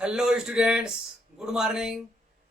Hello students, good morning.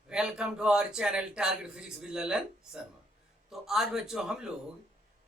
Welcome to our channel target physics with Lallan Sharma. तो आज बच्चों हम लोग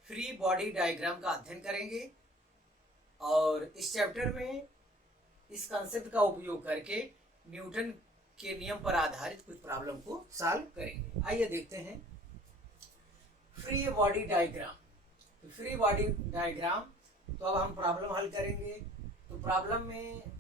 फ्री बॉडी डायग्राम का अध्ययन करेंगे और इस चैप्टर में इस कंसेप्ट का उपयोग करके न्यूटन के नियम पर आधारित कुछ प्रॉब्लम को सॉल्व करेंगे। आइए देखते हैं फ्री बॉडी डायग्राम। तो फ्री बॉडी डायग्राम, तो अब हम प्रॉब्लम हल करेंगे। तो प्रॉब्लम में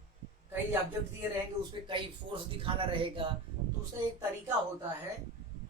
कई ऑब्जेक्ट दिए रहेंगे, उस पर कई फोर्स दिखाना रहेगा। तो उसका एक तरीका होता है,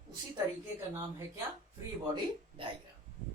उसी तरीके का नाम है क्या? Free body diagram.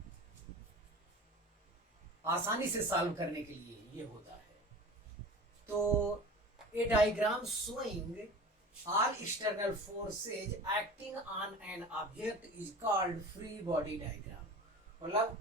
आसानी से सॉल्व करने के लिए ये होता है। तो a diagram showing all external forces acting on an object is called free body diagram. मतलब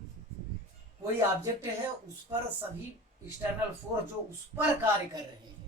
कोई ऑब्जेक्ट है, उस पर सभी एक्सटर्नल फोर्स जो उस पर कार्य कर रहे हैं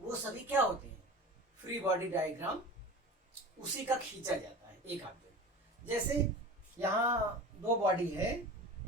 वो सभी क्या होते हैं? फ्री बॉडी डायग्राम उसी का खींचा जाता है एक ऑब्जेक्ट। जैसे यहाँ दो बॉडी है,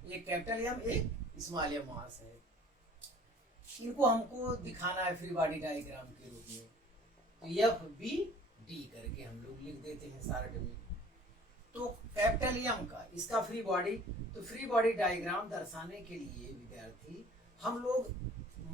एक कैपिटल एम एक स्मॉल एम मास है। इनको हमको दिखाना है फ्री बॉडी डायग्राम के रूप में। तो एफ बी डी करके हम लोग लिख देते हैं शार्ट में। तो कैपिटल एम का इसका फ्री बॉडी, तो फ्री बॉडी डायग्राम दर्शाने के लिए विद्यार्थी हम लोग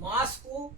मास को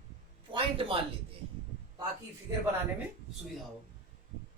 पॉइंट मान लेते हैं ताकि फिगर बनाने में सुविधा हो।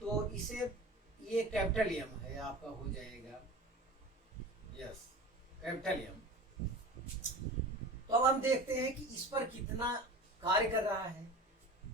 तो इसे ये कैपिटल एम है आपका, हो जाएगा यस कैपिटल एम। तो अब हम देखते हैं कि इस पर कितना कार्य कर रहा है।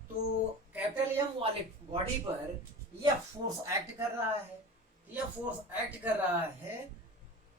तो कैपिटल एम वाले बॉडी पर यह फोर्स एक्ट कर रहा है, यह फोर्स एक्ट कर रहा है।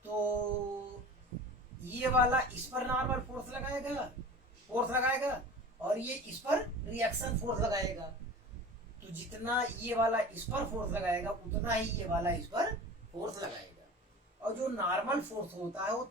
तो ये वाला इस पर नॉर्मल फोर्स लगाएगा और ये इस पर रिएक्शन फोर्स लगाएगा। तो जितना ये वाला इस पर फोर्स लगाएगा उतना ही ये वाला इस पर फोर्स लगाएगा। और जो नॉर्मल फोर्स होता है वो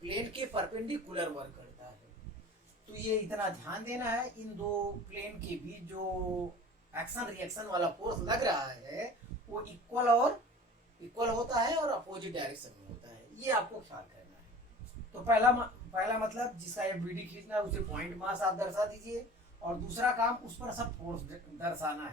प्लेन के परपेंडिकुलर वर्क करता है। तो ये इतना ध्यान देना है, इन दो प्लेन के बीच जो एक्शन रिएक्शन वाला फोर्स लग रहा है वो इक्वल होता है और अपोजिट डायरेक्शन में होता है। ये आपको ख्याल करना है। तो पहला मतलब जिसका ये बीडी खींचना है उसे पॉइंट मास आप दर्शा दीजिए, और दूसरा काम उस पर सब फोर्स दर्शाना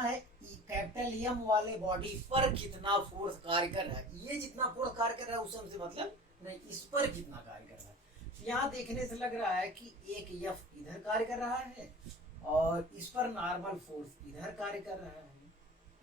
है कैपिटल एम वाले बॉडी पर कितना फोर्स कार्य कर रहा है। ये जितना फोर्स कार्य कर रहा है उससे हमसे मतलब नहीं, इस पर कितना कार्य कर रहा है। यहाँ देखने से लग रहा है कि एक एफ इधर कार्य कर रहा है और इस पर नॉर्मल फोर्स इधर कार्य कर रहा है।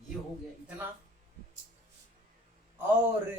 ये हो गया इतना। और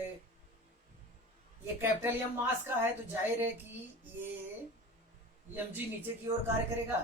ये कैपिटल एम मास का है तो जाहिर है कि ये एम जी नीचे की ओर कार्य करेगा,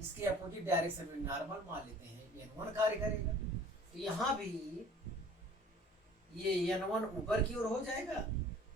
इसके अपोजिट डायरेक्शन में नॉर्मल मान लेते हैं n1 कार्य करेगा। तो यहाँ भी ये n1 ऊपर की ओर हो जाएगा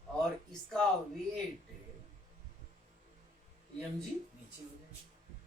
और इसका वेट mg नीचे हो जाएगा।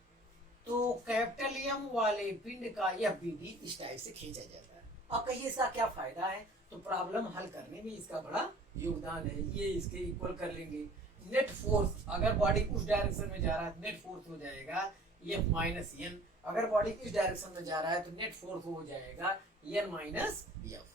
तो कैपिटल एम वाले पिंड का यह बीडी इस टाइप से खींचा जाता है। अब कहिए इसका क्या फायदा है? तो प्रॉब्लम हल करने में इसका बड़ा योगदान है। ये इसके इक्वल कर लेंगे। नेट फोर्स अगर बॉडी उस डायरेक्शन में जा रहा है तो नेट फोर्स हो जाएगा F माइनस एन। अगर बॉडी इस डायरेक्शन में जा रहा है तो नेट फोर्स हो जाएगा एन माइनस एफ।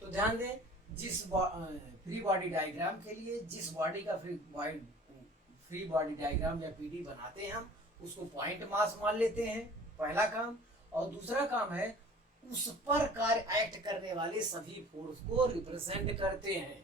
तो ध्यान दें, जिस फ्री बॉडी डायग्राम के लिए जिस बॉडी का फ्री बॉडी डायग्राम या पीडी बनाते हैं हम उसको पॉइंट मास मान लेते हैं, पहला काम। और दूसरा काम है उस पर कार्य एक्ट करने वाले सभी फोर्स को रिप्रेजेंट करते हैं।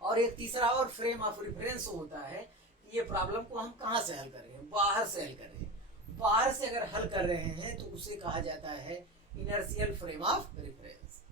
और एक तीसरा और फ्रेम ऑफ रेफरेंस होता है कि ये प्रॉब्लम को हम कहाँ से हल कर रहे हैं? बाहर से हल कर रहे हैं। बाहर से अगर हल कर रहे हैं तो उसे कहा जाता है इनर्शियल फ्रेम ऑफ रेफरेंस।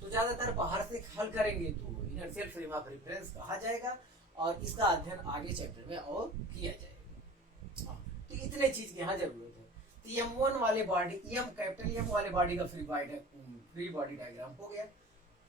तो ज्यादातर बाहर से हल करेंगे तो इनर्शियल फ्रेम ऑफ रेफरेंस कहा जाएगा और इसका अध्ययन आगे चैप्टर में और किया जाएगा। तो इतने चीज की यहाँ जरूरत है। तो M1 वाले बॉडी कैपिटल एम वाले बॉडी का फ्री बॉडी डायग्राम हो गया।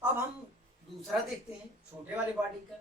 अब हम दूसरा देखते हैं छोटे वाले बॉडी का।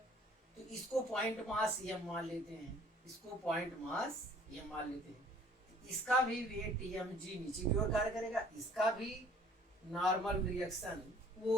तो इसको पॉइंट मास एम मान लेते हैं, इसको पॉइंट मास एम मान लेते हैं। तो इसका भी वेट mg नीचे की ओर कार्य करेगा, इसका भी नॉर्मल रिएक्शन वो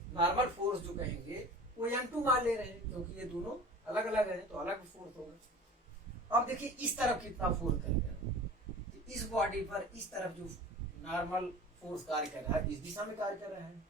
नॉर्मल फोर्स जो कहेंगे वो m2 मान ले रहे हैं क्योंकि ये दोनों अलग अलग है तो अलग फोर्स होगा। अब देखिए इस तरफ कितना फोर्स करेगा। तो इस बॉडी पर इस तरफ जो नॉर्मल फोर्स कार्य कर रहा है इस दिशा में कार्य कर रहा है।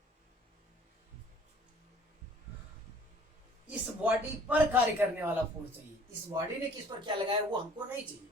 इस बॉडी पर कार्य करने वाला फोर्स चाहिए। इस बॉडी ने किस पर क्या लगाया वो हमको नहीं चाहिए।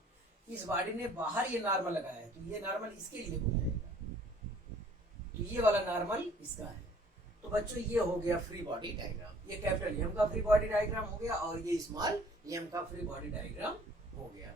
इस बॉडी ने बाहर ये नॉर्मल लगाया है, तो ये नॉर्मल इसके लिए हो जाएगा, तो ये वाला नॉर्मल इसका है। तो बच्चों ये हो गया फ्री बॉडी डायग्राम, ये कैपिटल एम का फ्री बॉडी डायग्राम हो गया और ये स्मॉल एम का फ्री बॉडी डायग्राम हो गया।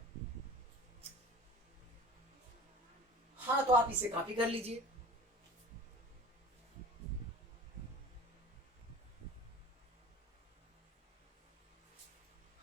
हाँ, तो आप इसे कॉपी कर लीजिए।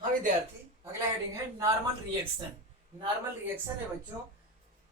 हाँ विद्यार्थी, अगला हेडिंग है नॉर्मल रिएक्शन। नॉर्मल रिएक्शन है बच्चों,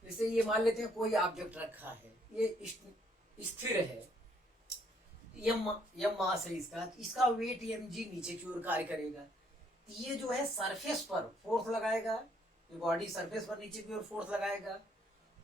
जैसे ये मान लेते हैं कोई ऑब्जेक्ट रखा है, ये स्थिर है, यम मास है इसका, इसका वेट mg नीचे की ओर कार्य करेगा। ये जो है सरफेस पर फोर्स लगाएगा, ये बॉडी सरफेस पर नीचे की ओर फोर्स लगाएगा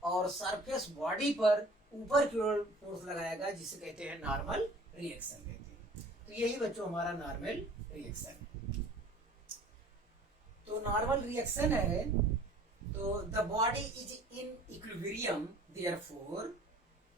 और सरफेस बॉडी पर ऊपर की ओर फोर्स लगाएगा, जिसे कहते हैं नॉर्मल रिएक्शन कहते हैं। तो यही बच्चों हमारा नॉर्मल रिएक्शन है। तो नॉर्मल रिएक्शन है, तो the body is in equilibrium, therefore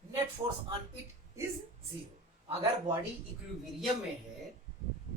net force on it is zero. अगर बॉडी इक्विलिब्रियम में है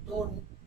तो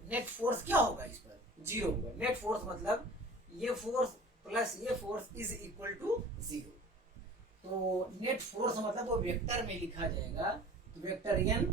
नेट फोर्स क्या होगा, इस पर जीरो होगा। नेट फोर्स मतलब ये फोर्स प्लस ये force is equal to zero. तो नेट फोर्स मतलब वो वेक्टर में लिखा जाएगा, तो वेक्टर एन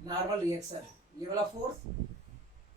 नॉर्मल रिएक्शन, ये वाला force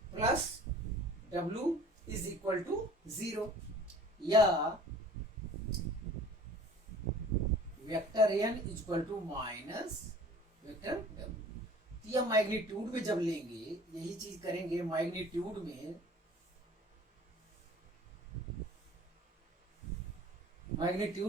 plus W is equal to zero, या vector N is equal to minus vector W। तो यह मैग्नीट्यूड में जब लेंगे यही चीज करेंगे, मैग्नीट्यूड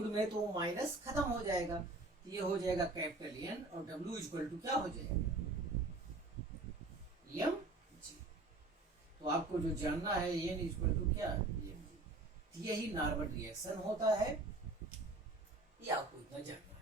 में तो माइनस खत्म हो जाएगा, तो ये हो जाएगा कैपिटल एन और W इक्वल टू क्या हो जाएगा, एम जी। तो आपको जो जानना है एन इक्वल टू क्या, एम जी। तो यही नॉर्मल रिएक्शन होता है, ये आपको इतना जानना है।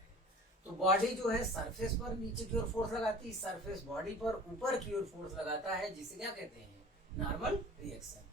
तो बॉडी जो है सरफेस पर नीचे की ओर फोर्स लगाती है, सरफेस बॉडी पर ऊपर की ओर फोर्स लगाता है, जिसे क्या कहते हैं, नॉर्मल रिएक्शन।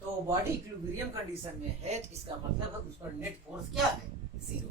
तो बॉडी इक्विलिब्रियम कंडीशन में है, इसका मतलब है उस पर नेट फोर्स क्या है, जीरो।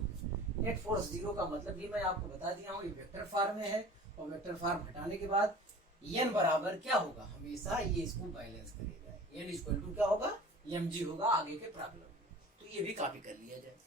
नेट फोर्स जीरो का मतलब भी मैं आपको बता दिया हूँ, ये वेक्टर फॉर्म में है और वेक्टर फॉर्म हटाने के बाद एन बराबर क्या होगा, हमेशा ये इसको बैलेंस करेगा, एन इक्वल टू क्या होगा, mg होगा आगे के प्रॉब्लम में। तो ये भी कॉपी कर लिया जाए।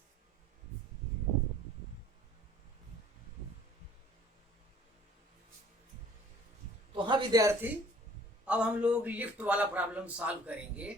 तो हाँ विद्यार्थी, अब हम लोग लिफ्ट वाला प्रॉब्लम सॉल्व करेंगे।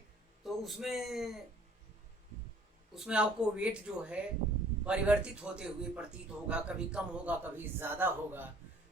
तो उसमें आपको वेट जो है परिवर्तित होते हुए प्रतीत होगा, कभी कम होगा कभी ज्यादा होगा।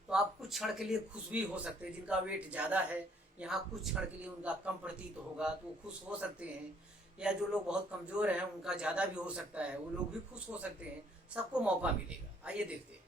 तो आप कुछ क्षण के लिए खुश भी हो सकते हैं, जिनका वेट ज्यादा है यहाँ कुछ क्षण के लिए उनका कम प्रतीत होगा तो खुश हो सकते हैं, या जो लोग बहुत कमजोर हैं उनका ज्यादा भी हो सकता है, वो लोग भी खुश हो सकते हैं, सबको मौका मिलेगा। आइए देखते हैं।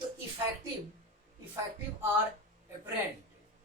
तो इफेक्टिव और apparent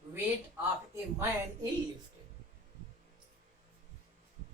weight of a man in lift।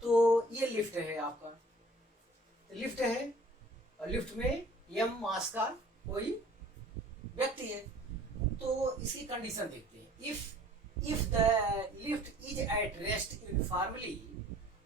तो ये लिफ्ट है आपका, लिफ्ट है और लिफ्ट में m मास का कोई व्यक्ति है। तो इसकी कंडीशन देखते हैं। If the lift is at rest uniformly,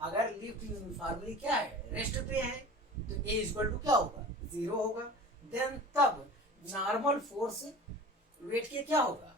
अगर लिफ्ट यूनिफॉर्मली क्या है, रेस्ट पे है, तो a इक्वल टू क्या होगा, जीरो होगा। देन तब नॉर्मल फोर्स वेट के क्या होगा,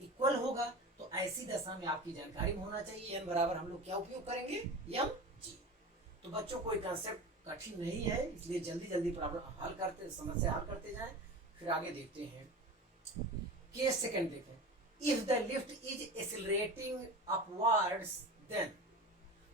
इक्वल होगा। तो ऐसी दशा में आपकी जानकारी में होना चाहिए n बराबर हम लोग क्या उपयोग करेंगे, एम जी। तो बच्चों कोई कंसेप्ट कठिन नहीं है, इसलिए जल्दी जल्दी प्रॉब्लम हल करते, समस्या हल करते जाएं। फिर आगे देखते हैं। केस सेकंड देखें। If the lift is accelerating upwards, then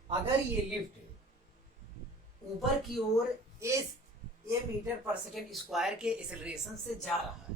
अगर ये लिफ्ट ऊपर की ओर A metre per second square के एक्सेलरेशन से जा रहा है,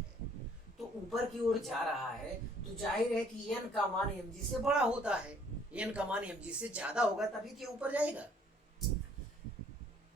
तो ऊपर की ओर जा रहा है, तो जाहिर है कि n का मान mg से बड़ा होता है, n का मान mg से ज्यादा होगा तभी तो ऊपर जाएगा,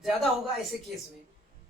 ज्यादा होगा ऐसे केस में।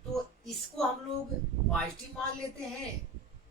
तो इसको हम लोग पॉजिटिव मान लेते हैं,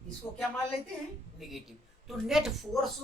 इसको क्या मान लेते हैं, नेगेटिव। तो net force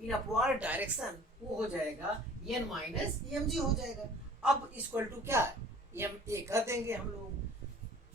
in upward direction वो हो जाएगा n माइनस mg हो जाएगा। अब इक्वल टू क्या है, ma कर देंगे हम लोग।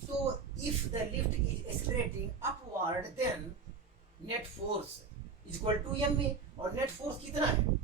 तो if the lift is accelerating upward, then net force equal to ma, और नेट फोर्स कितना है,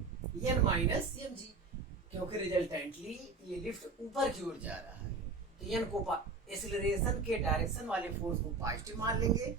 n माइनस mg, क्योंकि रिजल्टेंटली ये लिफ्ट ऊपर की ओर जा रहा है। तो n को एक्सेलरेशन के डायरेक्शन वाले फोर्स को पॉजिटिव मान लेंगे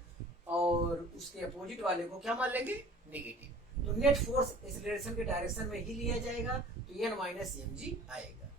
और उसके अपोजिट वाले को क्या मान लेंगे, नेगेटिव। तो नेट फोर्स एक्सेलरेशन के डायरेक्शन में ही लिया जाएगा, तो n माइनस mg आएगा।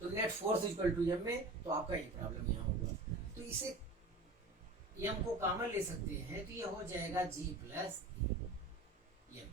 तो net force equal to M में, तो आपका ये प्रॉब्लम यहाँ होगा। तो इसे एम को कॉमन ले सकते हैं, तो ये हो जाएगा जी प्लस एम।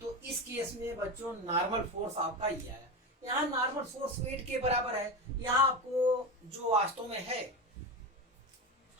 तो इस केस में बच्चों नॉर्मल फोर्स आपका ये आया। यहाँ नॉर्मल फोर्स वेट के बराबर है। यहाँ आपको जो वास्तव में है,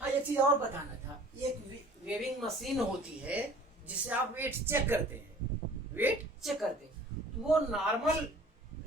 हाँ एक चीज और बताना था, एक वेविंग मशीन होती है जिससे आप वेट चेक करते हैं, वेट चेक करते हैं, तो वो नॉर्मल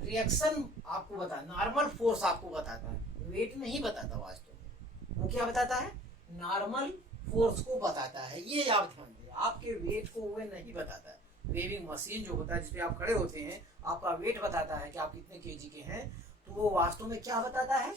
रिएक्शन आपको बता, नॉर्मल फोर्स आपको बताता है, वेट नहीं बताता वास्तव में। वो क्या बताता है? नॉर्मल फोर्स को बताता है। ये आप ध्यान दें, आपके वेट को वो नहीं बताता है। वेविंग मशीन जो होता है जिसपे आप खड़े होते हैं, आपका वेट बताता है कि आप कितने केजी के हैं, तो वो वास्तव में क्या बताता है?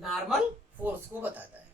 नॉर्मल फोर्स को बताता है।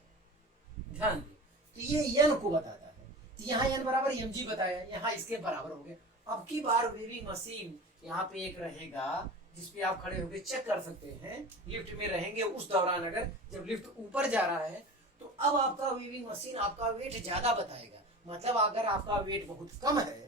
ध्यान दें, तो ये एन को बताता है। तो यहाँ एन बराबर एम जी बताया, यहाँ इसके बराबर हो गया। अब की बार वेविंग मशीन यहाँ पे एक रहेगा जिसपे आप खड़े होकर चेक कर सकते हैं, लिफ्ट में रहेंगे उस दौरान, अगर जब लिफ्ट ऊपर जा रहा है तो अब आपका वेविंग मशीन आपका वेट ज्यादा बताएगा। मतलब अगर आपका वेट बहुत कम है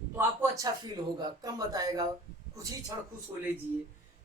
तो आपको अच्छा फील होगा, कम बताएगा, कुछ ही क्षण खुश हो लीजिए,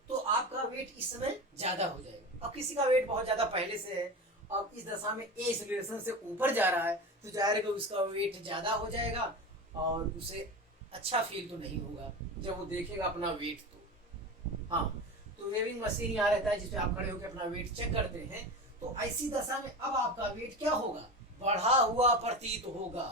तो आपका वेट इस समय ज्यादा हो जाएगा। अब किसी का वेट बहुत ज्यादा पहले से है, अब इस दशा में ए एक्सीलरेशन से ऊपर जा रहा है, तो जाहिर है कि उसका वेट ज्यादा हो जाएगा और उसे अच्छा फील तो नहीं होगा जब वो देखेगा अपना वेट। तो हाँ, तो वेविंग मशीन यहाँ रहता है जिसपे आप खड़े होकर अपना वेट चेक करते हैं। तो ऐसी दशा में अब आपका वेट क्या होगा? बढ़ा हुआ प्रतीत होगा।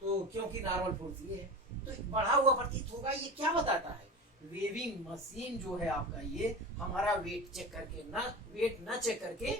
तो क्योंकि नॉर्मल फोर्स ये है, तो बढ़ा हुआ प्रतीत होगा। ये क्या बताता है? वेविंग मशीन जो है आपका, ये हमारा वेट चेक करके ना, वेट ना चेक करके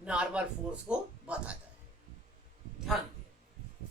नॉर्मल फोर्स को बताता है। ध्यान दें,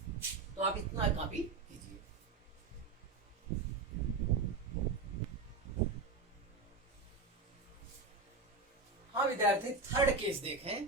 तो आप इतना कॉपी कीजिए। हाँ विद्यार्थी, थर्ड केस देखें।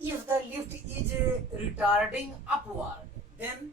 If the lift is retarding upward, then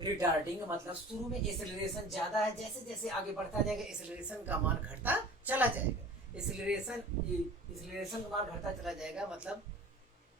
retarding मतलब शुरू में एक्सेलरेशन ज्यादा है, जैसे जैसे आगे बढ़ता जाएगा एक्सेलरेशन का मान घटता चला जाएगा। एक्सेलरेशन का मान घटता चला जाएगा, मतलब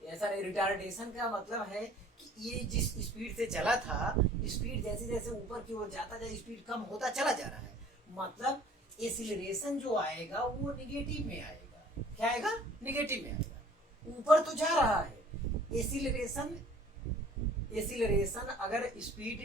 ऐसा नहीं। रिटार्डेशन का मतलब है कि ये जिस स्पीड से चला था, स्पीड जैसे जैसे ऊपर की ओर जाता जाए स्पीड कम होता चला जा रहा है। मतलब एक्सेलरेशन जो आएगा वो निगेटिव में आएगा। क्या आएगा? निगेटिव में आएगा। ऊपर तो जा रहा है, एक्सीलरेशन अगर स्पीड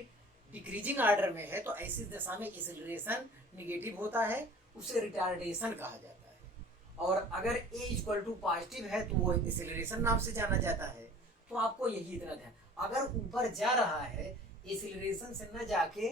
डिक्रीजिंग ऑर्डर में है तो ऐसी दशा में एक्सीलरेशन निगेटिव होता है, उसे रिटार्डेशन कहा जाता है। और अगर a इक्वल टू पॉजिटिव है तो वो एक्सीलरेशन नाम से जाना जाता है। तो आपको यही इतना ध्यान, अगर ऊपर जा रहा है एक्सीलरेशन से न जाके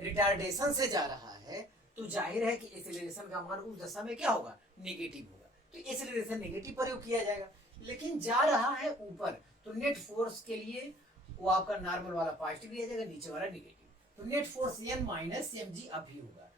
रिटार्डेशन से जा रहा है, तो जाहिर है कि एक्सीलरेशन का मान उस दशा में क्या होगा? निगेटिव होगा। तो एक्सीलरेशन निगेटिव प्रयोग किया जाएगा। लेकिन जा रहा है ऊपर, तो नेट फोर्स के लिए वो आपका नॉर्मल वाला पॉजिटिव लिया जाएगा, नीचे वाला निगेटिव। तो net force N minus M G अब भी होगा।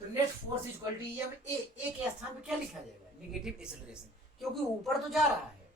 तो net force equal to M A के स्थान पे क्या लिखा जाएगा? निगेटिव एक्सेलरेशन, क्योंकि ऊपर तो जा रहा है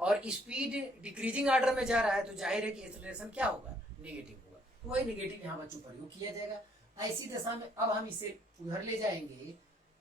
और स्पीड डिक्रीजिंग ऑर्डर में जा रहा है, तो जाहिर है कि एक्सेलरेशन क्या होगा? निगेटिव होगा। तो वही निगेटिव यहाँ बच्चों प्रयोग किया जाएगा। ऐसी दशा में अब हम इसे उधर ले जाएंगे,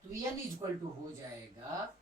तो एन इक्वल टू हो जाएगा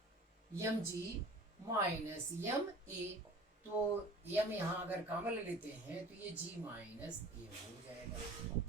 M G minus M A. तो एम यहाँ अगर कॉमन ले लेते हैं तो ये जी माइनस ए हो जाएगा।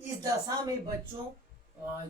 इस दशा में बच्चों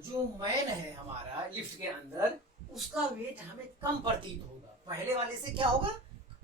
जो मैन है हमारा लिफ्ट के अंदर, उसका वेट हमें कम प्रतीत होगा। पहले वाले से क्या होगा?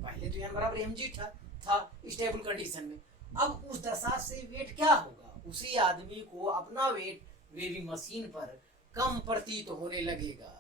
पहले तो एन बराबर एम जी था स्टेबल कंडीशन में। अब उस दशा से वेट क्या होगा? उसी आदमी को अपना वेट वेविंग मशीन पर कम प्रतीत होने लगेगा।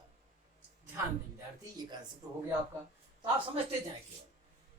ध्यान दें विद्यार्थी, ये कंसेप्ट हो गया आपका, तो आप समझते जाए केवल।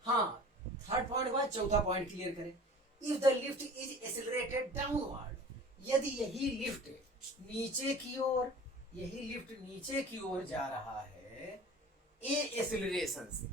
हाँ, थर्ड पॉइंट के बाद चौथा पॉइंट क्लियर करें। If the lift is accelerated downward, यदि यही लिफ्ट नीचे की ओर, यही लिफ्ट नीचे की ओर जा रहा है ए एक्सेलरेशन से।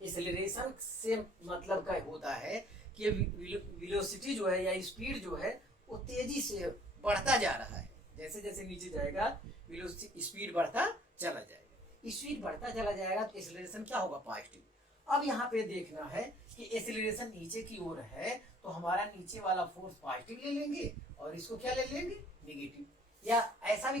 एक्सेलरेशन से मतलब क्या होता है कि वेलोसिटी जो है या स्पीड जो है वो तेजी से बढ़ता जा रहा है। जैसे जैसे नीचे जाएगा वेलोसिटी स्पीड बढ़ता चला जाएगा। स्पीड बढ़ता चला जाएगा तो एक्सेलरेशन क्या होगा? पॉजिटिव। अब यहाँ पे देखना है कि एक्सेलरेशन नीचे की ओर है, तो हमारा नीचे वाला फोर्स पॉजिटिव ले लेंगे और इसको क्या ले लेंगे? निगेटिव। या ऐसा भी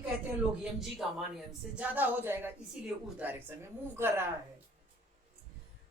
कहते हैं लोग एम जी का मान एम से ज्यादा हो जाएगा, इसीलिए उस डायरेक्शन में मूव कर रहा है।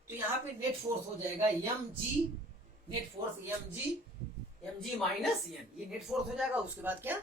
तो यहाँ पे नेट फोर्स हो जाएगा M G, net force M G minus N, ये नेट फोर्स हो जाएगा। उसके बाद क्या?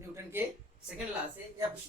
न्यूटन के सेकेंड लॉ से F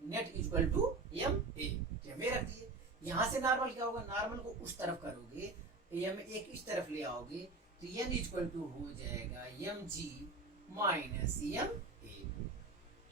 net equal to M A में रख दिए। यहाँ से नॉर्मल क्या होगा, नॉर्मल को उस तरफ करोगे, एम एक इस तरफ ले आओगे तो एन इक्वल टू हो जाएगा M G minus M A.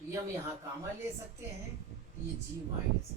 तो एम यहाँ कामा ले सकते हैं, तो ये जी माइनस।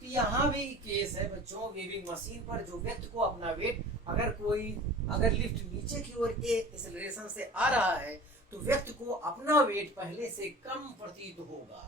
तो यहाँ भी केस है बच्चों, वेविंग मशीन पर जो व्यक्ति को अपना वेट, अगर लिफ्ट नीचे की ओर एक्सेलरेशन से आ रहा है तो व्यक्ति को अपना वेट पहले से कम प्रतीत होगा।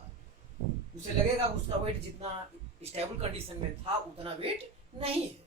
उसे लगेगा उसका वेट जितना स्टेबल कंडीशन में था उतना वेट नहीं है,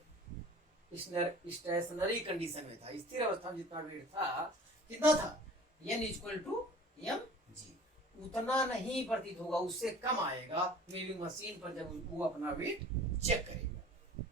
स्टेशनरी कंडीशन में था, स्थिर अवस्था में जितना वेट था कितना था, N equal to M G, उतना नहीं प्रतीत होगा, उससे कम आएगा वेविंग मशीन पर जब वो अपना वेट चेक करेगा।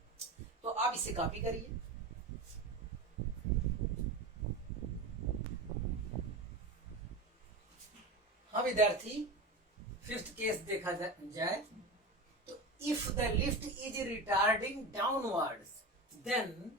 तो आप इसे कॉपी करिए। हाँ विद्यार्थी, फिफ्थ केस देखा जाए तो if the lift is retarding downwards then,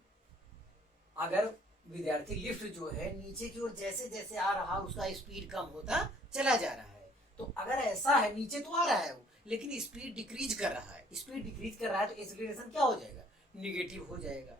अगर विद्यार्थी लिफ्ट जो है नीचे की ओर जैसे जैसे आ रहा उसका स्पीड कम होता चला जा रहा है, तो अगर ऐसा है नीचे तो आ रहा है वो लेकिन स्पीड डिक्रीज कर रहा है, स्पीड डिक्रीज कर रहा है तो एक्सीलरेशन क्या हो जाएगा, निगेटिव हो जाएगा।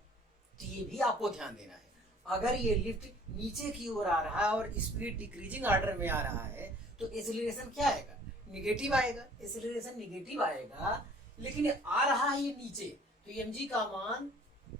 तो ये भी आपको ध्यान देना है, अगर ये लिफ्ट नीचे की ओर आ रहा है और स्पीड डिक्रीजिंग ऑर्डर में आ रहा है तो एक्सीलरेशन क्या आएगा, निगेटिव आएगा, एक्सीलरेशन निगेटिव आएगा। लेकिन आ रहा है ये नीचे तो mg का मान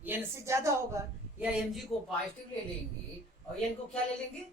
n से ज्यादा होगा, या mg को पॉजिटिव ले लेंगे और n को क्या ले लेंगे,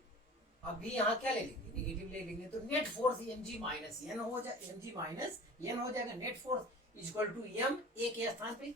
अभी यहाँ क्या ले लेंगे, निगेटिव ले लेंगे, तो net force mg minus n हो जाएगा, mg माइनस n हो जाएगा। Net force equal to m a के स्थान पे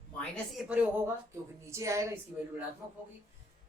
माइनस ए प्रयोग होगा क्योंकि नीचे आएगा, इसकी वैल्यू ऋणात्मक होगी।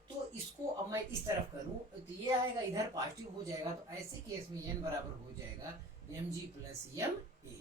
तो इसको अब मैं इस तरफ करूं तो ये आएगा इधर पॉजिटिव हो जाएगा, तो ऐसे केस में n बराबर हो जाएगा mg प्लस m a,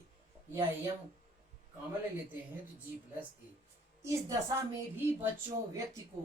या m कॉमन ले लेते हैं तो g प्लस a। इस दशा में भी बच्चों व्यक्ति को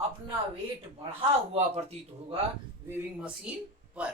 अपना वेट बढ़ा हुआ प्रतीत होगा वेविंग मशीन पर।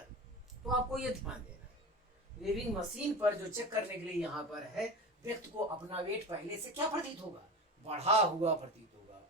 तो आपको ये ध्यान देना है, वेविंग मशीन पर जो चेक करने के लिए यहाँ पर है, व्यक्ति को अपना वेट पहले से क्या प्रतीत होगा, बढ़ा हुआ प्रतीत होगा।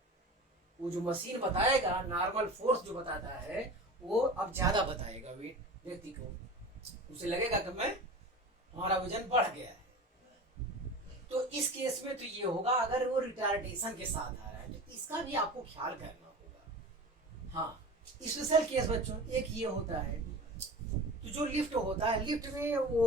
वो जो मशीन बताएगा, नॉर्मल फोर्स जो बताता है वो अब ज्यादा बताएगा वेट व्यक्ति को, उसे लगेगा कि मैं हमारा वजन बढ़ गया है। तो इस केस में तो ये होगा, अगर वो रिटार्डेशन के साथ आ रहा है तो इसका भी आपको ख्याल करना होगा। हाँ, स्पेशल केस बच्चों एक ये होता है, तो जो लिफ्ट होता है, लिफ्ट में वो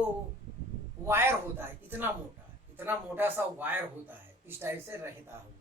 वायर होता है इतना मोटा सा वायर होता है, इस टाइप से रहता है,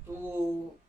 तो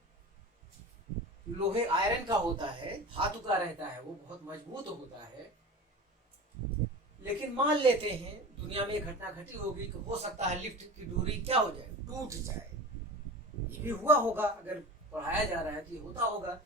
लोहे आयरन का होता है, धातु का रहता है, वो बहुत मजबूत होता है। लेकिन मान लेते हैं दुनिया में एक घटना घटी होगी कि हो सकता है लिफ्ट की डोरी क्या हो जाए, टूट जाए, ये भी हुआ होगा, अगर पढ़ाया जा रहा है तो ये होता होगा।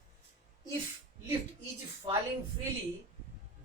If lift is falling freely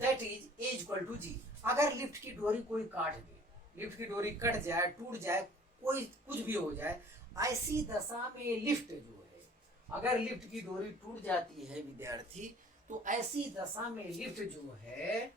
that is a equal to g, अगर लिफ्ट की डोरी कोई काट दे, लिफ्ट की डोरी कट जाए, टूट जाए, कोई कुछ भी हो जाए, ऐसी दशा में लिफ्ट जो है, अगर लिफ्ट की डोरी टूट जाती है विद्यार्थी, तो ऐसी दशा में लिफ्ट जो है,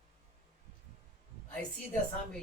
ऐसी दशा में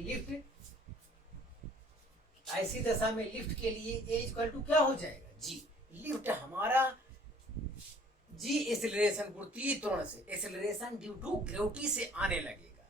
लिफ्ट के लिए ए इक्वल टू क्या हो जाएगा, जी। लिफ्ट हमारा जी एक्सेलरेशन गुरुत्वीय त्वरण से, एक्सेलरेशन ड्यू टू ग्रेविटी से आने लगेगा,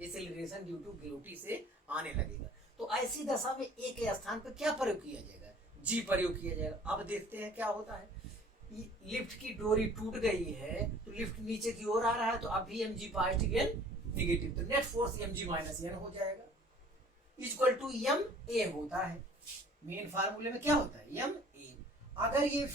एक्सेलरेशन ड्यू टू ग्रेविटी से आने लगेगा। तो ऐसी दशा में ए के स्थान पर क्या प्रयोग किया जाएगा, जी प्रयोग किया जाएगा। अब देखते हैं क्या होता है। लिफ्ट की डोरी टूट गई है तो लिफ्ट नीचे की ओर आ रहा है, तो अब भी mg पॉजिटिव n निगेटिव, तो net force mg minus n हो जाएगा, इक्वल टू m a होता है। मेन फार्मूले में क्या होता है, m a। अगर ये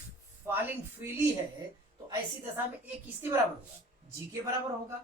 फॉलिंग फ्रीली है तो ऐसी दशा में a किसके बराबर होगा, g के बराबर होगा।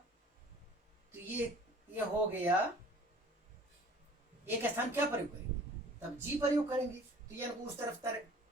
तो ये हो गया, एक स्थान क्या प्रयोग करेंगे, तब g प्रयोग करेंगे, तो n को उस तरफ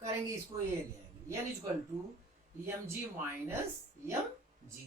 करेंगे, इसको ये ले आएंगे, n equal to mg minus mg,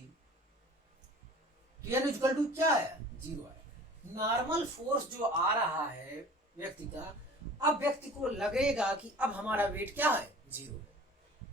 तो n इक्वल टू क्या आया, 0 आया। नॉर्मल फोर्स जो आ रहा है व्यक्ति का, अब व्यक्ति को लगेगा कि अब हमारा वेट क्या है, 0 है।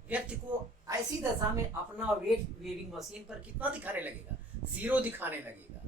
व्यक्ति को ऐसी दशा में अपना वेट वेविंग मशीन पर कितना दिखाने लगेगा, 0 दिखाने लगेगा।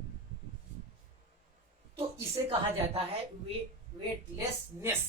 तो इसे कहा जाता है वेटलेसनेस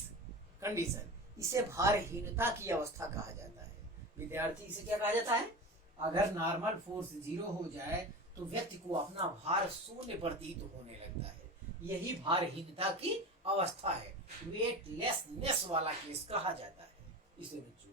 कंडीशन, इसे भारहीनता की अवस्था कहा जाता है। विद्यार्थी इसे क्या कहा जाता है, अगर नॉर्मल फोर्स 0 हो जाए तो व्यक्ति को अपना भार शून्य प्रतीत होने लगता है। यही भारहीनता की अवस्था है, वेटलेसनेस वाला केस कहा जाता है इसे बच्चों।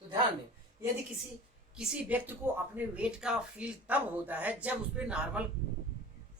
तो ध्यान दें, यदि किसी व्यक्ति को अपने वेट का फील तब होता है जब उस पर नॉर्मल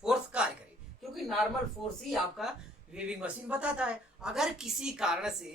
फोर्स कार्य करे, क्योंकि नॉर्मल फोर्स ही आपका वेविंग मशीन बताता है। अगर किसी कारण से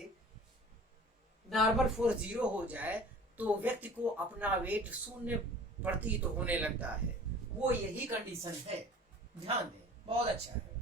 नॉर्मल फोर्स 0 हो जाए तो व्यक्ति को अपना वेट शून्य प्रतीत होने लगता है, वो यही कंडीशन है। ध्यान दें, बहुत अच्छा है।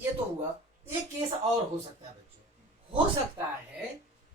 ये तो हुआ। एक केस और हो सकता है बच्चों, हो सकता है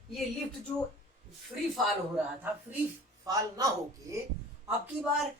ये लिफ्ट जो फ्री फॉल हो रहा था, फ्री फॉल ना होके अब की बार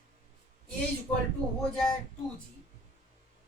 ए इक्वल टू हो जाए 2g,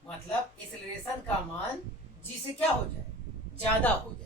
मतलब एक्सेलरेशन का मान g से क्या हो जाए, ज्यादा हो जाए।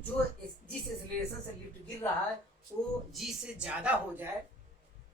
जो जिस एक्सेलरेशन से लिफ्ट गिर रहा है वो g से ज्यादा हो जाए,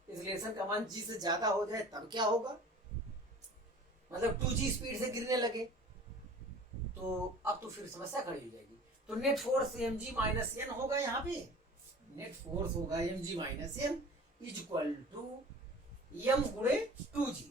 एक्सेलरेशन का मान g से ज्यादा हो जाए, तब क्या होगा, मतलब 2g स्पीड से गिरने लगे तो अब तो फिर समस्या खड़ी हो जाएगी। तो net force mg minus n होगा, यहाँ पे नेट फोर्स होगा mg minus n is equal to m गुणे 2g।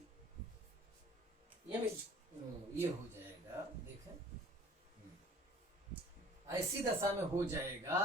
ये हो जाएगा, देखें ऐसी दशा में हो जाएगा,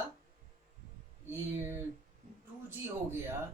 ये 2g हो गया,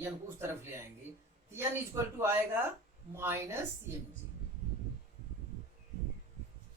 n को उस तरफ ले आएंगे, n इक्वल टू आएगा माइनस mg।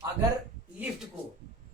अगर लिफ्ट को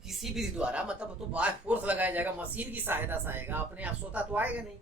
किसी भी द्वारा, मतलब तो बाहर फोर्स लगाया जाएगा, मशीन की सहायता से आएगा, अपने आप स्वतः तो आएगा नहीं,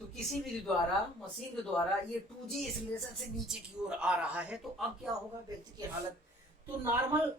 तो किसी भी द्वारा, मशीन के द्वारा ये 2g एक्सेलरेशन से नीचे की ओर आ रहा है, तो अब क्या होगा व्यक्ति की हालत, तो नॉर्मल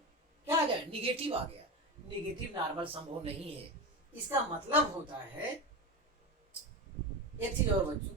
क्या आ गया, निगेटिव आ गया। निगेटिव नॉर्मल संभव नहीं है। इसका मतलब होता है एक चीज और बच्चों,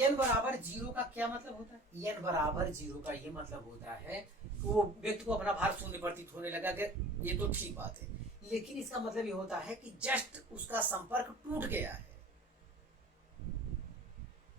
n बराबर 0 का क्या मतलब होता है, n बराबर 0 का ये मतलब होता है वो व्यक्ति को अपना भार शून्य प्रतीत होने लगा, ये तो ठीक बात है, लेकिन इसका मतलब ये होता है कि जस्ट उसका संपर्क टूट गया है,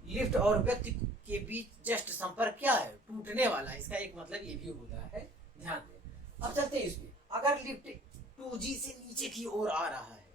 लिफ्ट और व्यक्ति के बीच जस्ट संपर्क क्या है, टूटने वाला। इसका एक मतलब ये भी होता है, ध्यान दें। अब चलते हैं इसमें, अगर लिफ्ट 2g से नीचे की ओर आ रहा है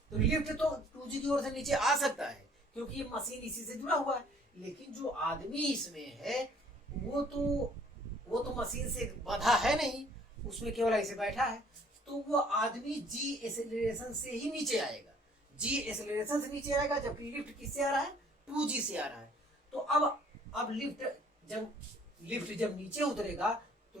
तो लिफ्ट तो 2g की ओर से नीचे आ सकता है क्योंकि ये मशीन इसी से जुड़ा हुआ है, लेकिन जो आदमी इसमें है वो तो मशीन से बंधा है नहीं, उसमें केवल ऐसे बैठा है, तो वो आदमी जी एक्सेलरेशन से ही नीचे आएगा, जी एक्सेलरेशन से नीचे आएगा, जबकि लिफ्ट किससे आ रहा है, 2g से आ रहा है। तो अब लिफ्ट जब नीचे उतरेगा तो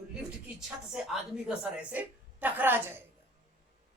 लिफ्ट की छत से आदमी का सर ऐसे टकरा जाएगा।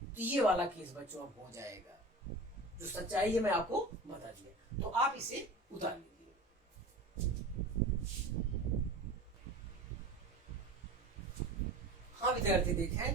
तो ये वाला केस बच्चों अब हो जाएगा, जो सच्चाई है मैं आपको बता दिया, तो आप इसे उतार लीजिए। हाँ विद्यार्थी देखें,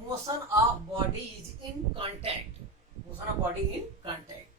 motion of body is in contact, motion of body in contact.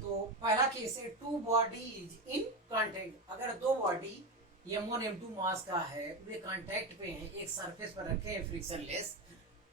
तो पहला केस है two body is in contact. अगर दो बॉडी m1 m2 मास का है, वे कांटेक्ट पे हैं, एक सरफेस पर रखे हैं फ्रिक्शनलेस,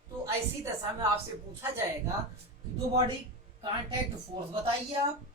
तो ऐसी दशा में आपसे पूछा जाएगा कि दो बॉडी कांटेक्ट फोर्स बताइए आप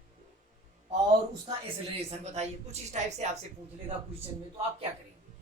और उसका एक्सेलरेशन बताइए। कुछ इस टाइप से आपसे पूछ लेगा क्वेश्चन में, तो आप क्या करेंगे।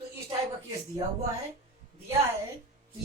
तो इस टाइप का केस दिया हुआ है, दिया है कि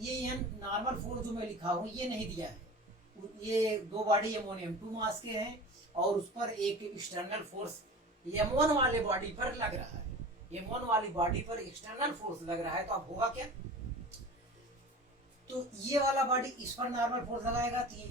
ये नॉर्मल फोर्स जो मैं लिखा हूं ये नहीं दिया है, ये दो बॉडी m1 m2 मास के हैं और उस पर एक एक्सटर्नल फोर्स m1 वाले बॉडी पर लग रहा है, m1 वाली बॉडी पर एक्सटर्नल फोर्स लग रहा है। तो अब होगा क्या, तो ये वाला बॉडी इस पर नॉर्मल फोर्स लगाएगा तो ये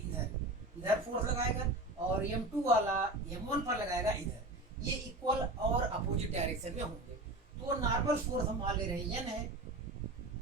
इधर फोर्स लगाएगा, और m2 वाला m1 पर लगाएगा इधर, ये इक्वल और अपोजिट डायरेक्शन में होंगे। तो नॉर्मल फोर्स हम मान ले रहे हैं n है,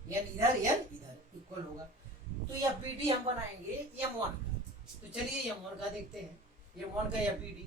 n इधर इक्वल होगा। तो यह PD हम बनाएंगे m1 का, तो चलिए m1 का देखते हैं, m1 का यह PD।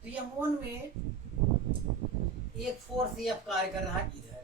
तो m1 में एक फोर्स F कार्य कर रहा है इधर,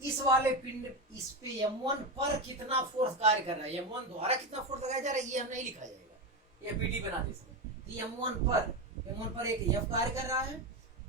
इस वाले पिंड इस पे m1 पर कितना फोर्स कार्य कर रहा है, m1 द्वारा कितना फोर्स लगाया जा रहा है ये हम नहीं लिखा जाएगा, ये PD बनाते समय। तो m1 पर एक F कार्य कर रहा है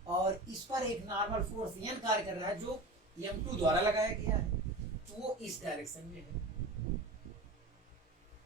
और इस पर एक नॉर्मल फोर्स N कार्य कर रहा है जो m2 द्वारा लगाया गया है, तो वो इस डायरेक्शन में है,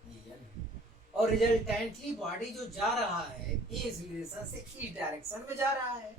ये N है। और रिजल्टेंटली बॉडी जो जा रहा है इस रिलेशन से इस डायरेक्शन में जा रहा है,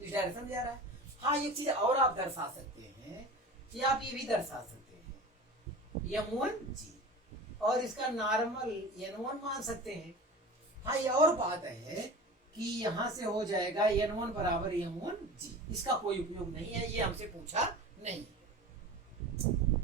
इस डायरेक्शन में जा रहा है। हाँ एक चीज और आप दर्शा सकते हैं कि आप ये भी दर्शा सकते हैं m1g और इसका नॉर्मल n1 मान सकते हैं। हाँ ये और बात है कि यहाँ से हो जाएगा n1 बराबर m1g। इसका कोई उपयोग नहीं है, ये हमसे पूछा नहीं है।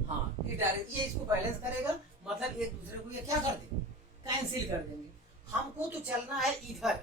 हाँ, ये इसको बैलेंस करेगा, मतलब एक दूसरे को ये क्या कर देंगे, कैंसिल कर देंगे। हमको तो चलना है इधर,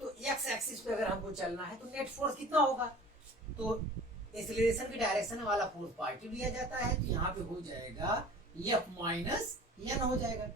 तो एक्स एक्सिस पे अगर हमको चलना है तो नेट फोर्स कितना होगा, तो एक्सीलरेशन की डायरेक्शन वाला फोर्स पॉजिटिव लिया जाता है, तो यहाँ पे हो जाएगा F माइनस n हो जाएगा।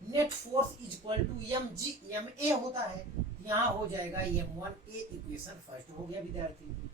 Net force is equal to M G M A होता है, यहाँ हो जाएगा m1a। इक्वेशन फर्स्ट हो गया विद्यार्थी।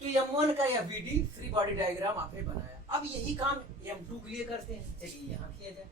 तो m1 का यह VD फ्री बॉडी डायग्राम आपने बनाया। अब यही काम m2 के लिए करते हैं, चलिए यहाँ किया जाए।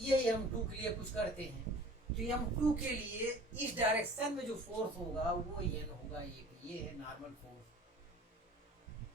ये m2 के लिए कुछ करते हैं, तो m2 के लिए इस डायरेक्शन में जो फोर्स होगा वो n होगा, ये है नॉर्मल फोर्स,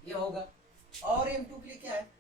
ये होगा। और m2 के लिए क्या है,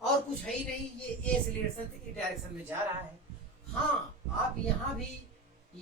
और कुछ है ही नहीं, ये एक्सीलरेशन से इस डायरेक्शन में जा रहा है। हाँ, आप यहाँ भी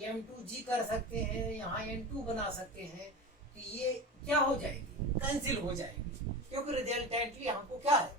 m2g कर सकते हैं, यहाँ n2 बना सकते हैं, तो ये क्या हो जाएगी, कैंसिल हो जाएगी, क्योंकि रिजल्टेंटली हमको क्या है,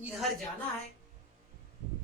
इधर जाना है,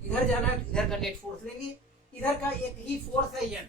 इधर जाना है, तो इधर का नेट फोर्स लेंगे, इधर का एक ही फोर्स है n,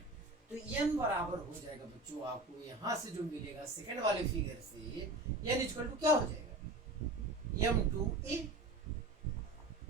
तो n बराबर हो जाएगा बच्चों, आपको यहाँ से जो मिलेगा सेकंड वाले फिगर से n इक्वल टू क्या हो जाएगा, m2a।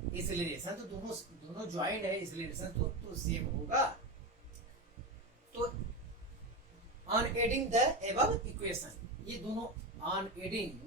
एक्सीलरेशन तो दोनों ज्वाइंट है, एक्सीलरेशन तो सेम होगा। तो on adding the above equation, ये दोनों on adding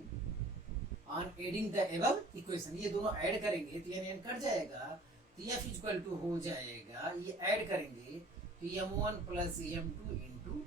the above equation, ये दोनों ऐड करेंगे तो n कट जाएगा, तो f इक्वल टू हो जाएगा, ये ऐड करेंगे तो m1 plus m2 into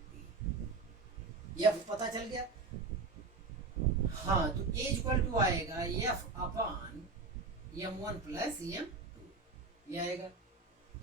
a। f पता चल गया। हाँ, तो a इक्वल टू आएगा f upon m1 plus m2, ये आएगा।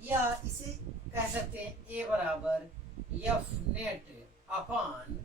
या इसे कह सकते हैं a बराबर f नेट अपान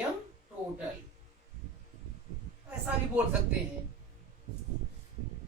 m टोटल, ऐसा भी बोल सकते हैं।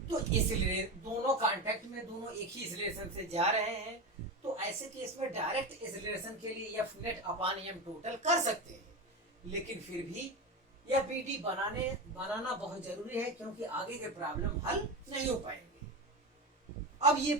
तो इसलिए दोनों कांटेक्ट में दोनों एक ही एक्सीलरेशन से जा रहे हैं, तो ऐसे केस में डायरेक्ट एक्सीलरेशन के लिए f नेट अपान m टोटल कर सकते हैं, लेकिन फिर भी यह पीटी बनाना बहुत जरूरी है, क्योंकि आगे के प्रॉब्लम हल नहीं हो पाएंगे। अब ये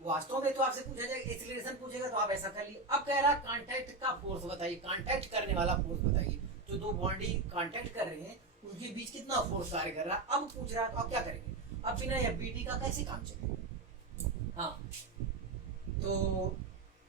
वास्तव में तो आपसे पूछा जाएगा, एक्सीलरेशन पूछेगा तो आप ऐसा कर लिए। अब कह रहा कांटेक्ट का फोर्स बताइए, कांटेक्ट करने वाला फोर्स बताइए, जो दो बॉडी कांटेक्ट कर रहे हैं उनके बीच कितना फोर्स कार्य कर रहा है, अब पूछ रहा है, तो आप क्या करेंगे, अब बिना एफबीटी का कैसे काम चलेगा। हाँ, तो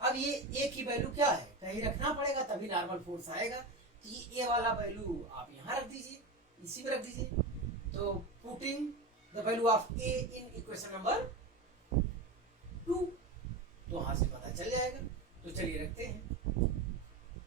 अब ये ए की वैल्यू क्या है, कहीं रखना पड़ेगा तभी नॉर्मल फोर्स आएगा। तो ये ए वाला वैल्यू आप यहाँ रख दीजिए, इसी में रख दीजिए। तो putting the value of A in equation number 2, तो वहां से पता चल जाएगा। तो चलिए रखते हैं,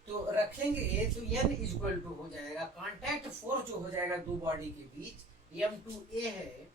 तो रखेंगे तो n इज इक्वल टू हो जाएगा, कांटेक्ट फोर्स जो हो जाएगा दो बॉडी के बीच, m2a है,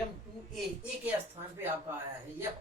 m2a ए के स्थान पे आपका आया है f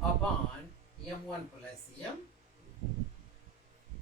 upon m1 plus m,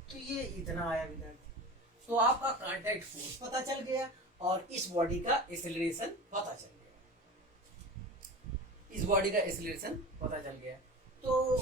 तो ये इतना आया विद्यार्थी। तो आपका कांटेक्ट फोर्स पता चल गया और इस बॉडी का एक्सीलरेशन पता चल गया, इस बॉडी का एक्सीलरेशन पता चल गया। तो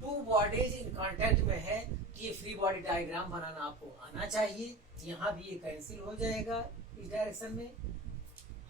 टू बॉडीज इन कांटेक्ट में है, तो ये फ्री बॉडी डायग्राम बनाना आपको आना चाहिए। यहाँ भी ये कैंसिल हो जाएगा इस डायरेक्शन में।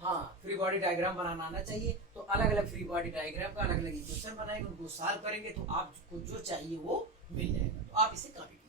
हाँ, फ्री बॉडी डायग्राम बनाना आना चाहिए। तो अलग अलग फ्री बॉडी डायग्राम का अलग अलग इक्वेशन बनाएंगे, उनको सॉल्व करेंगे तो आपको जो चाहिए वो मिल जाएगा। तो आप इसे कॉपी कीजिए।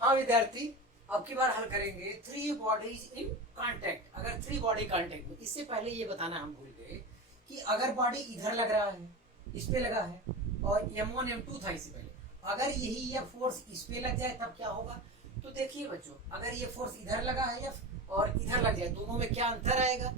हाँ विद्यार्थी, अब की बार हल करेंगे थ्री बॉडीज इन कांटेक्ट। अगर थ्री बॉडी कांटेक्ट में, इससे पहले ये बताना हम भूल गए कि अगर बॉडी इधर लग रहा है, इस पे लगा है, और m1 m2 था इससे पहले, अगर यही ये फोर्स इस पे लग जाए तब क्या होगा। तो देखिए बच्चों, अगर ये फोर्स इधर लगा है और इधर लग जाए, दोनों में क्या अंतर आएगा।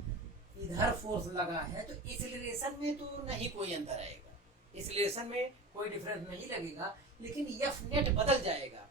इधर फोर्स लगा है तो एक्सीलरेशन में तो नहीं कोई अंतर आएगा, एक्सीलरेशन में कोई डिफरेंस नहीं लगेगा, लेकिन एफ नेट बदल जाएगा।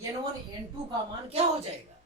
n1 n2 का मान क्या हो जाएगा,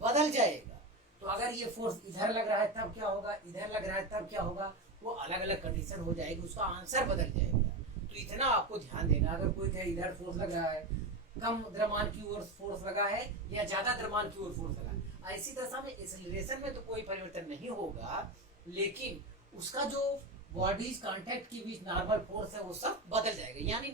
बदल जाएगा। तो अगर ये फोर्स इधर लग रहा है तब क्या होगा, इधर लग रहा है तब क्या होगा, वो अलग अलग कंडीशन हो जाएगी, उसका आंसर बदल जाएगा। तो इतना आपको ध्यान देना, अगर कोई इधर फोर्स लग रहा है, कम द्रव्यमान की ओर फोर्स लगा है या ज्यादा द्रव्यमान की ओर फोर्स लगा है, ऐसी दशा में एक्सीलरेशन में तो कोई परिवर्तन नहीं होगा, लेकिन उसका जो बॉडीज कांटेक्ट के बीच नॉर्मल फोर्स है वो सब बदल जाएगा, यानी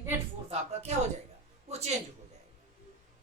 नेट फोर्स आपका क्या हो जाएगा, वो चेंज हो जाएगा।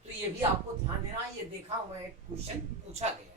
तो ये भी आपको ध्यान देना, ये देखा हुआ एक क्वेश्चन पूछा गया है।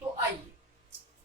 तो आइए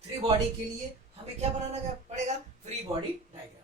फ्री बॉडी के लिए हमें क्या बनाना पड़ेगा, फ्री बॉडी डायग्राम।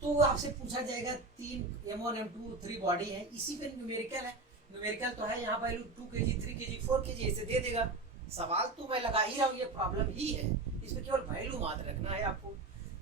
तो आपसे पूछा जाएगा 3 M1 M2 3 बॉडी है, इसी पे न्यूमेरिकल है, न्यूमेरिकल तो है, यहाँ वैल्यू 2 kg 3 kg 4 kg ऐसे दे देगा। सवाल तो मैं लगा ही रहा हूँ, ये प्रॉब्लम ही है, इसमें केवल वैल्यू मात्र रखना है आपको।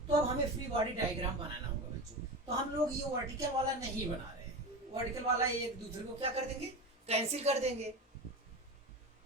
तो अब हमें फ्री बॉडी डायग्राम बनाना होगा बच्चों। तो हम लोग ये वर्टिकल वाला नहीं बना रहे हैं, वर्टिकल वाला एक दूसरे को क्या कर देंगे, कैंसिल कर देंगे।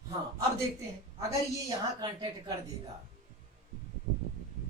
हाँ अब देखते हैं, अगर ये यहाँ कांटेक्ट कर देगा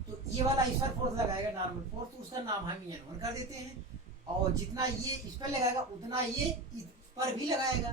तो ये वाला इस पर फोर्स लगाएगा नॉर्मल फोर्स, तो उसका नाम हम N1 कर देते हैं, और जितना ये इस पर लगाएगा उतना ये इस पर भी लगाएगा,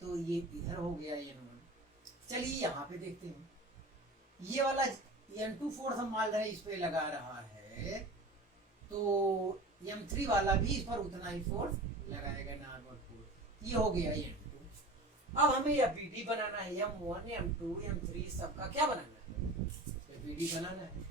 तो ये इधर हो गया N1। चलिए यहाँ पे देखते हैं, ये वाला M2 फोर्स हम मान रहे हैं इस पे लगा रहा है, तो M3 वाला भी इस पर उतना ही फोर्स लगाएगा नॉर्मल फोर्स, ये हो गया N2। अब हमें FBD बनाना है, M1 M2 M3 सबका क्या बनाना है, FBD बनाना है।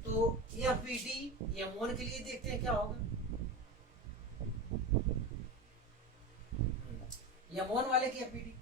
तो FBD M1 के लिए देखते हैं क्या होगा, M1 वाले की FBD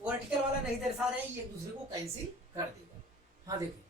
वर्टिकल वाला नहीं दर्शा रहे हैं, ये एक दूसरे को कैंसिल कर देगा। हाँ देखिए,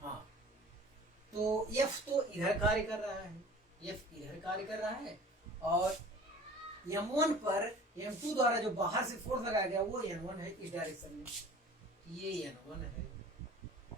हाँ तो F तो इधर कार्य कर रहा है, F इधर कार्य कर रहा है, और M1 पर M2 द्वारा जो बाहर से फोर्स लगाया गया वो N1 है इस डायरेक्शन में, ये N1 है,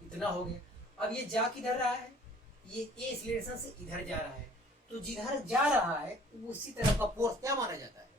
इतना हो गया। अब ये जा किधर रहा है, ये ए एक्सीलरेशन से इधर जा रहा है, तो जिधर जा रहा है उसी तरफ का फोर्स क्या माना जाता है,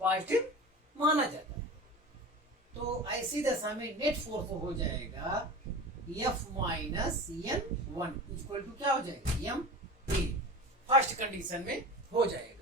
पॉजिटिव माना जाता है। तो ऐसी दशा में नेट फोर्स हो जाएगा F minus N1 equal to क्या हो जाएगा, M A, फर्स्ट कंडीशन में हो जाएगा।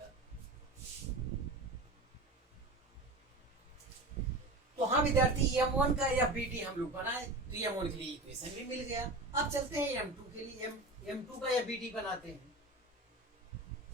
तो हाँ विद्यार्थी, M1 का FBD हम लोग बनाए, तो M1 के लिए इक्वेशन भी मिल गया। अब चलते हैं M2 के लिए, M2 का FBD बनाते हैं,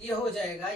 ये हो जाएगा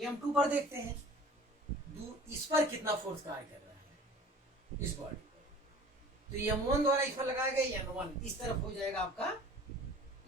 M2 पर देखते हैं इस पर कितना फोर्स कार्य कर रहा है इस बॉडी पर, तो M1 द्वारा इस पर लगाया गया N1, इस तरफ हो जाएगा आपका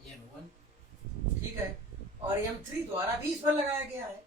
N1, ठीक है। और M3 द्वारा भी इस पर लगाया गया है,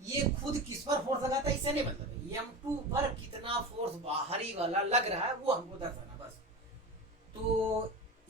ये खुद किस पर फोर्स लगाता है इससे नहीं मतलब है, M2 पर कितना फोर्स बाहरी वाला लग रहा है वो हमको दर्शाना बस। तो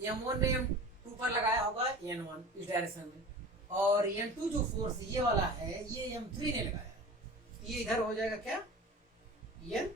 M1 ने M2 पर लगाया होगा N1 इस डायरेक्शन में, और N2 जो फोर्स ये वाला है ये M3 ने लगाया है, ये इधर हो जाएगा क्या N2,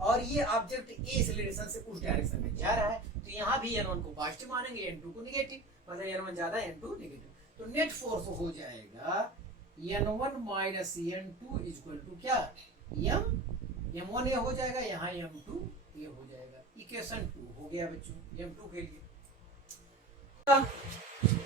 और ये ऑब्जेक्ट ए एक्सीलरेशन से उस डायरेक्शन में जा रहा है, तो यहाँ भी N1 को पॉजिटिव मानेंगे, N2 को नेगेटिव, मतलब N1 ज्यादा N2 नेगेटिव, तो नेट फोर्स हो जाएगा N1 minus N2 equal to क्या, M1 ये हो जाएगा, यहाँ M2 ये हो जाएगा, इक्वेशन 2 हो गया बच्चों M2 के लिए।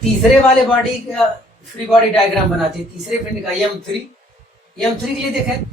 तीसरे वाले बॉडी का फ्री बॉडी डायग्राम बनाते हैं, तीसरे फ्रेंड का M3 के लिए देखें,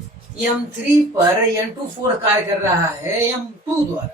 M3 पर N2 फोर्स कार्य कर रहा है M2 द्वारा,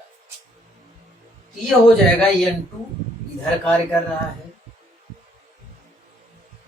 तो ये हो जाएगा N2 इधर कार्य कर रहा है,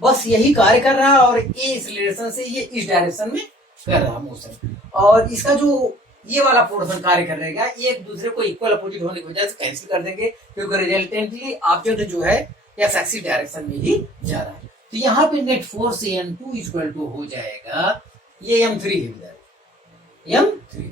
बस यही कार्य कर रहा है, और ए एक्सीलरेशन से ये इस डायरेक्शन में कर रहा मोशन, और इसका जो ये वाला पोर्शन कार्य कर रहेगा ये एक दूसरे को इक्वल अपोजिट होने की वजह से कैंसिल कर देंगे, क्योंकि रिजल्टेंटली ऑब्जेक्ट जो है एक्स एक्सिस डायरेक्शन में ही जा रहा है। तो यहाँ पे net force N2 equal to हो जाएगा, ये M3 है विद्यार्थी, M3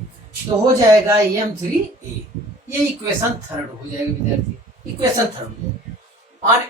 तो हो जाएगा M3A, ये इक्वेशन थर्ड हो जाएगा विद्यार्थी, इक्वेशन थर्ड हो जाएगा। On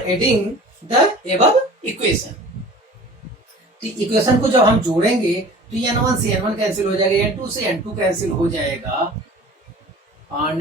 adding the above equation, तो इक्वेशन को जब हम जोड़ेंगे तो N1 से N1 कैंसिल हो जाएगा, N2 से N2 कैंसिल हो जाएगा, on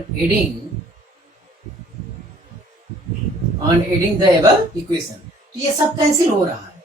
adding the above equation, तो ये सब कैंसिल हो रहा है,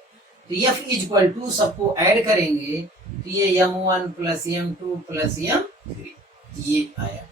तो F इक्वल टू सबको ऐड करेंगे तो ये M1 plus M2 plus M3 ये आया,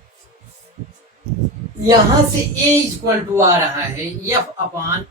यहां से A इक्वल टू आ रहा है F upon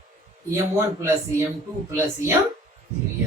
M1 plus M2 plus M3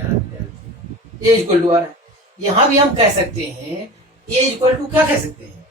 A equal to आ रहा है। यहां भी हम कह सकते हैं A इक्वल टू क्या कह सकते हैं,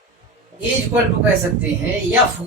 A इक्वल टू कह सकते हैं F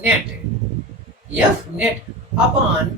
नेट अपान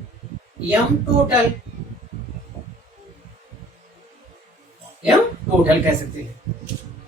M टोटल कह सकते हैं।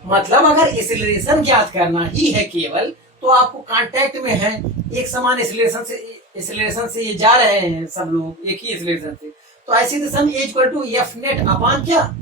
मतलब अगर एक्सीलरेशन ज्ञात करना ही है केवल, तो आपको कांटेक्ट में है, एक समान एक्सीलरेशन से ये जा रहे हैं सब लोग एक ही एक्सीलरेशन से, तो ऐसी दशा में A equal to F net upon क्या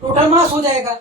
टोटल मास हो जाएगा।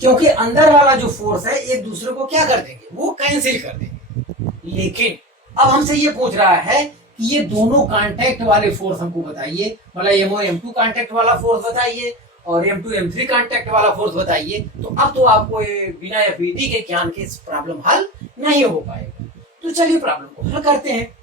क्योंकि अंदर वाला जो फोर्स है एक दूसरे को क्या कर देंगे, वो कैंसिल कर देंगे। लेकिन अब हमसे ये पूछ रहा है कि ये दोनों कांटेक्ट वाले फोर्स हमको बताइए, मतलब M1 M2 कांटेक्ट वाला फोर्स बताइए और M2 M3 कांटेक्ट वाला फोर्स बताइए। तो अब तो आपको बिना एफईडी के ज्ञान के प्रॉब्लम हल नहीं हो पाएगा। तो चलिए प्रॉब्लम को हल करते हैं।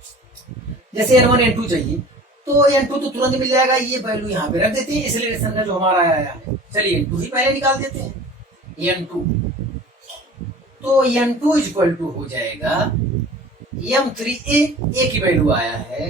जैसे N1 N2 चाहिए तो N2 तो तुरंत मिल जाएगा, ये वैल्यू यहाँ पे रख देते हैं एक्सेलरेशन का जो हमारा आया है। चलिए N2 ही पहले निकाल देते हैं। N2 तो N2 इक्वल टू हो जाएगा M3A, ए की वैल्यू आया है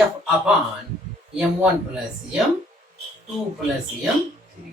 F upon M1 plus M2 plus M3।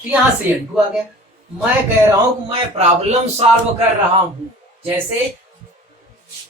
तो यहां से N2 आ गया। मैं कह रहा हूं कि मैं प्रॉब्लम सॉल्व कर रहा हूं, जैसे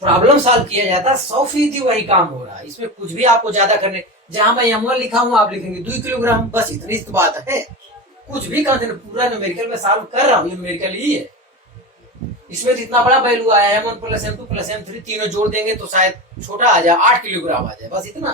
प्रॉब्लम सॉल्व किया जाता 100% वही काम हो रहा है। इसमें कुछ भी आपको ज्यादा करने, जहां मैं M1 लिखा हूं आप लिखेंगे 2 किलोग्राम, बस इतनी तो बात है। कुछ भी करते पूरा न्यूमेरिकल में सॉल्व कर रहा हूं, न्यूमेरिकल ही है। इसमें तो इतना बड़ा वैल्यू आया है M1 plus M2 plus M3, तीनों जोड़ देंगे तो शायद छोटा आ जाए, 8 किलोग्राम आ जाए, बस इतना,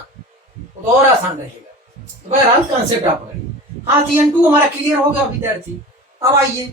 तो और आसान रहेगा। तो बहरहाल कंसेप्ट आप पकड़िए। हाँ तो N2 हमारा क्लियर हो गया विद्यार्थी। अब आइए,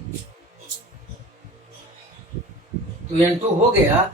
तो N2 हो गया।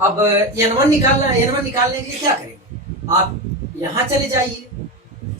अब N1 निकालना है। N1 निकालने के लिए क्या करेंगे, आप यहां चले जाइए,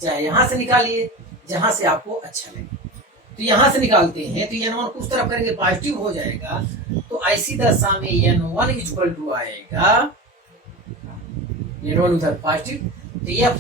चाहे यहां से निकालिए, जहां से आपको अच्छा लगे। तो यहां से निकालते हैं तो N1 कुछ तरफ करेंगे पॉजिटिव हो जाएगा, तो ऐसी दशा में N1 इक्वल टू आएगा, N1 उधर पॉजिटिव, तो F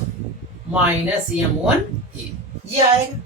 माइनस M1A ये आएगा।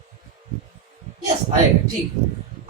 यस आएगा, ठीक।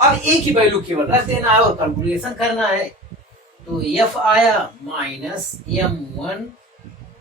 अब A की वैल्यू केवल रख देना है और कैलकुलेशन करना है। तो F आया माइनस M1,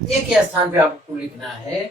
A के स्थान पे आपको लिखना है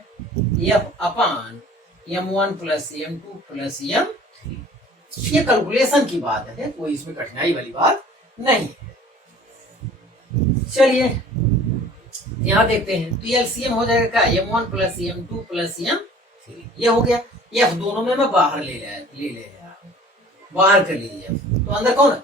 F upon M1 plus M2 plus M3। ये कैलकुलेशन की बात है, कोई इसमें कठिनाई वाली बात नहीं है। चलिए यहां देखते हैं, तो एलसीएम हो जाएगा क्या, M1 plus M2 plus M3 ये हो गया। F दोनों में मैं बाहर ले लिया, बाहर कर लीजिए। तो अंदर कौन है,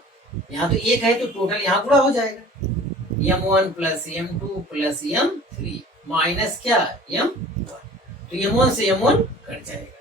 यहाँ तो एक है तो टोटल यहाँ गुणा हो जाएगा, M1 plus M2 plus M3 minus क्या M1, तो M1 से M1 कट जाएगा,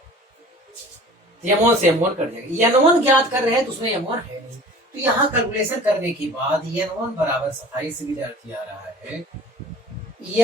M1 से M1 कट जाएगा। N1 ज्ञात कर रहे हैं तो उसमें M1 है नहीं, तो यहाँ कैलकुलेशन करने के बाद N1 बराबर 27 विद्यार्थी आ रहा है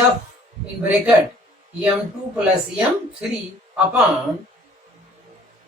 F in bracket M2 plus M3 upon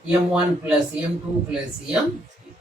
M1 plus M2 plus M3।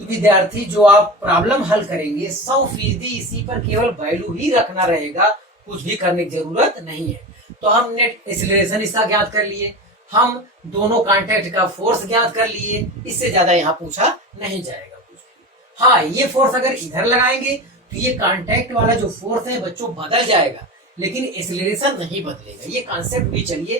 तो विद्यार्थी जो आप प्रॉब्लम हल करेंगे 100% इसी पर केवल वैल्यू ही रखना रहेगा, कुछ भी करने की जरूरत नहीं है। तो हम नेट एक्सीलरेशन इसका ज्ञात कर लिए, हम दोनों कांटेक्ट का फोर्स ज्ञात कर लिए, इससे ज्यादा यहाँ पूछा नहीं जाएगा कुछ भी। हाँ ये फोर्स अगर इधर लगाएंगे तो ये कांटेक्ट वाला जो फोर्स है बच्चों बदल जाएगा, लेकिन एक्सीलरेशन नहीं बदलेगा। ये कॉन्सेप्ट भी चलिए,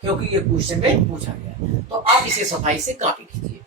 क्योंकि ये क्वेश्चन में पूछा गया। तो आप इसे सफाई से कॉपी कीजिए।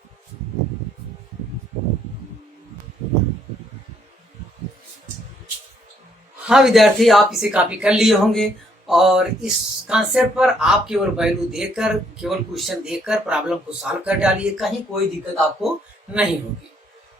हाँ विद्यार्थी आप इसे कॉपी कर लिए होंगे और इस कॉन्सेप्ट पर आप केवल वैल्यू देकर, केवल क्वेश्चन देखकर प्रॉब्लम को सॉल्व कर डालिए, कहीं कोई दिक्कत आपको नहीं होगी।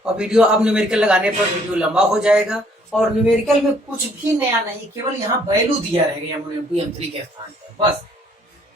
और वीडियो अब न्यूमेरिकल लगाने पर वीडियो लंबा हो जाएगा और न्यूमेरिकल में कुछ भी नया नहीं, केवल यहाँ वैल्यू दिया रहेगा M1 M2 M3 के स्थान पर बस।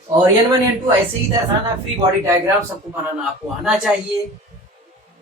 और N1 N2 ऐसे ही दर्शाना, फ्री बॉडी डायग्राम सबको बनाना आपको आना चाहिए।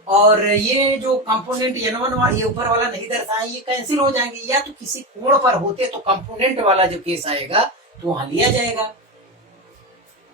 और ये जो कंपोनेंट N1 ये ऊपर वाला नहीं दर्शाए, ये कैंसिल हो जाएंगे, या तो किसी कोण पर होते तो कंपोनेंट वाला जो केस आएगा तो वहां लिया जाएगा।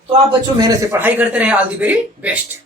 तो आप बच्चों मेहनत से पढ़ाई करते रहे, ऑल द वेरी बेस्ट।